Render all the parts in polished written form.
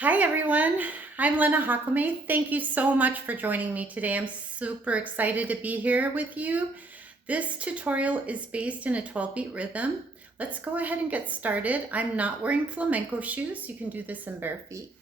Hi everyone, I'm Lena Jacome. Thank you so much for joining me today. I'm super excited to be here with you. This tutorial is based in a 12-beat rhythm. Let's go ahead and get started. I'm not wearing flamenco shoes. You can do this in bare feet.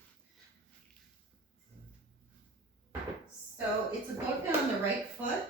So it's a golpe on the right foot.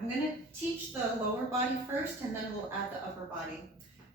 I'm going to teach the lower body first and then we'll add the upper body.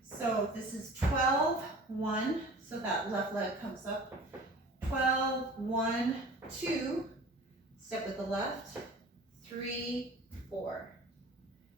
So this is 12, 1, so that left leg comes up. 12, 1, 2, step with the left, 3, 4.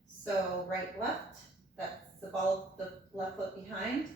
So right, left, that's the ball of the left foot behind.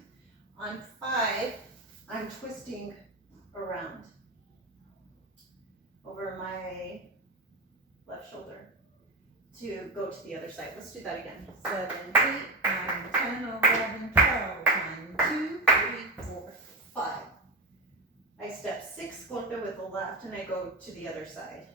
On 5, I'm twisting around over my left shoulder to go to the other side. Let's do that again. 7, 8, 9, 10, 11, 12, 1, 2, 3, 4, 5. I step 6, golpe with the left, and I go to the other side.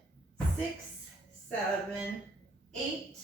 6, 7, 8,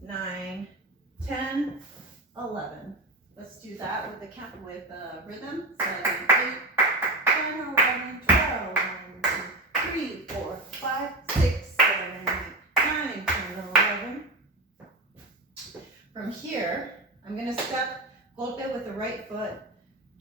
9, 10, 11. Let's do that with the count with the rhythm. 7, 8, 10, 11, 12, 1, 2, 3, 4, 5, 6, 7, 8, 9, 10, 11. From here, I'm going to step golpe with the right foot.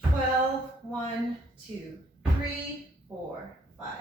12, 1, 2, 3, 4, 5,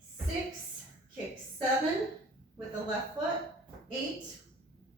6, kick 7 with the left foot, 8,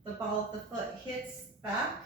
the ball of the foot hits back,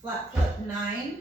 flat foot 9,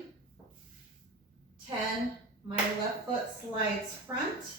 10, my left foot slides front,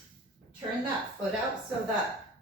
turn that foot out so that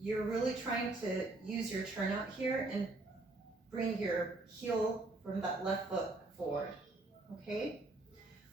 you're really trying to use your turnout here and bring your heel from that left foot forward, okay?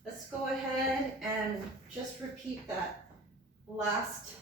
Let's go ahead and just repeat that last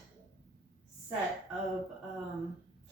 set of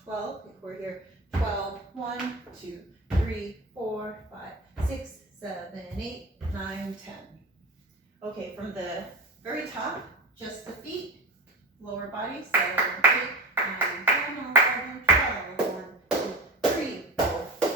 12. We're here. 12, 1, 2, 3, 4, 5, 6, 7, 8, 9, 10. Okay, from the very top, just the feet, lower body, 7, 8, 9, 10, 11, 12, 1, 2, 3, 4, 5,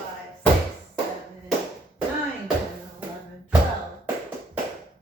6, 7, 8, 9, 10, 11, 12.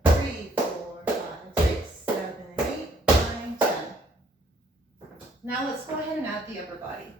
3, 4, 5, 6, 7, 8, 9, 10. Now let's go ahead and add the upper body.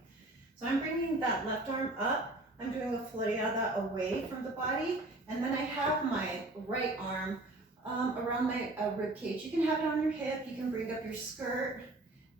So I'm bringing that left arm up. I'm doing a floreada away from the body. And then I have my right arm around my rib cage. You can have it on your hip. You can bring up your skirt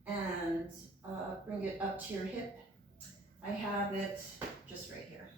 and bring it up to your hip. I have it just right here.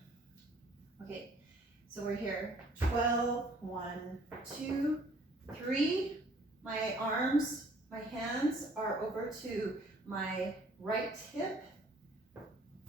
Okay, so we're here. 12, 1, 2, 3, my arms, my hands are over to my right hip.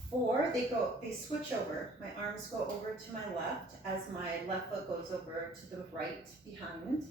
4, they switch over. My arms go over to my left as my left foot goes over to the right behind.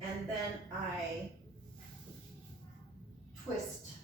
And then I twist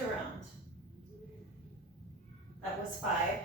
around. That was 5.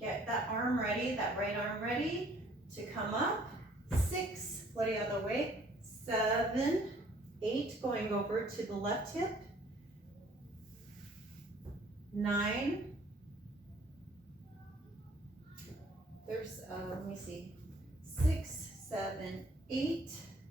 Get that arm ready, that right arm ready to come up. 6, floreada away. 7, 8, going over to the left hip. 9, there's, let me see, 6, 7, 8,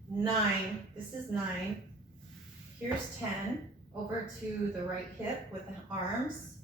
9, this is 9. Here's 10, over to the right hip with the arms.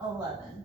11.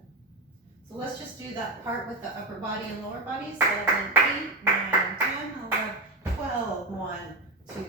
So let's just do that part with the upper body and lower body. 7, 8, 9, 10, 11, 12, 1, 2,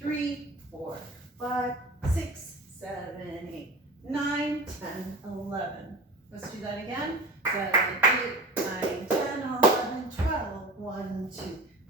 3, 4, 5, 6, 7, 8, 9, 10, 11. Let's do that again. 7, 8, 9, 10, 11, 12, 1, 2,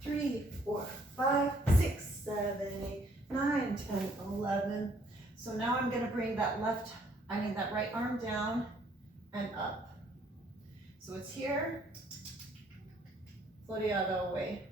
3, 4, 5, 6, 7, 8, 9, 10, 11. So now I'm going to bring that right arm down and up. So it's here, floreada away.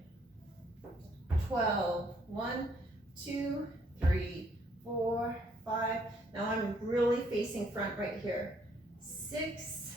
12, 1, 2, 3, 4, 5. Now I'm really facing front right here. 6,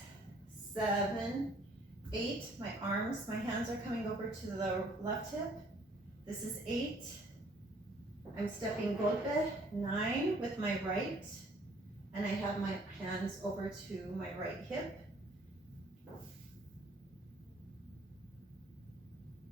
7, 8. My hands are coming over to the left hip. This is 8. I'm stepping golpe. 9 with my right. And I have my hands over to my right hip.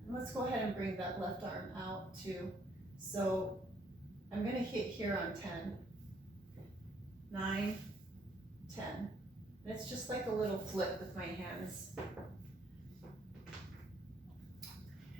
Let's go ahead and bring that left arm out too. So I'm gonna hit here on 10, 9, 10. And it's just like a little flip with my hands.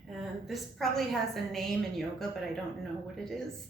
And this probably has a name in yoga, but I don't know what it is.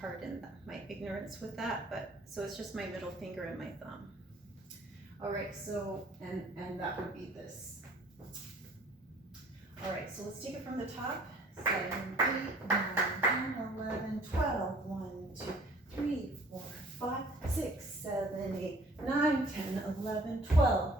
Pardon my ignorance with that, but so it's just my middle finger and my thumb. All right, so, and that would be this. All right, so let's take it from the top. 7, 8, 9, 10, 11, 12. 1, 2, 3, 4, 5, 6, 7, 8, 9, 10, 11, 12.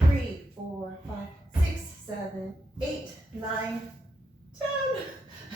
3, 4, 5, 6, 7, 8, 9,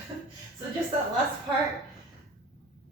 10. So just that last part.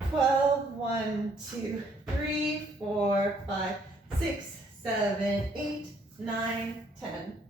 12, 1, 2, 3, 4, 5, 6, 7, 8, 9, 10.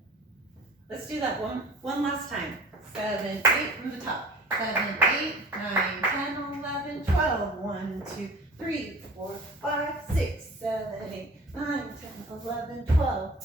Let's do that one last time. 7, 8 from the top. 7, 8, 9, 10, 11, 12. 1, 2, 3, 4, 5, 6, 7, 8, 9, 10, 11, 12.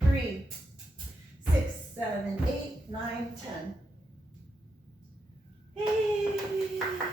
3, 6, 7, 8, 9, 10. Hey! That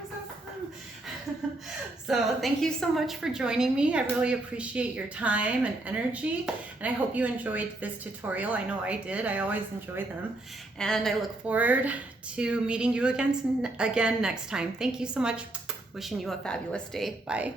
was awesome. So thank you so much for joining me. I really appreciate your time and energy, and I hope you enjoyed this tutorial. I know I did. I always enjoy them, and I look forward to meeting you again next time. Thank you so much. Wishing you a fabulous day. Bye.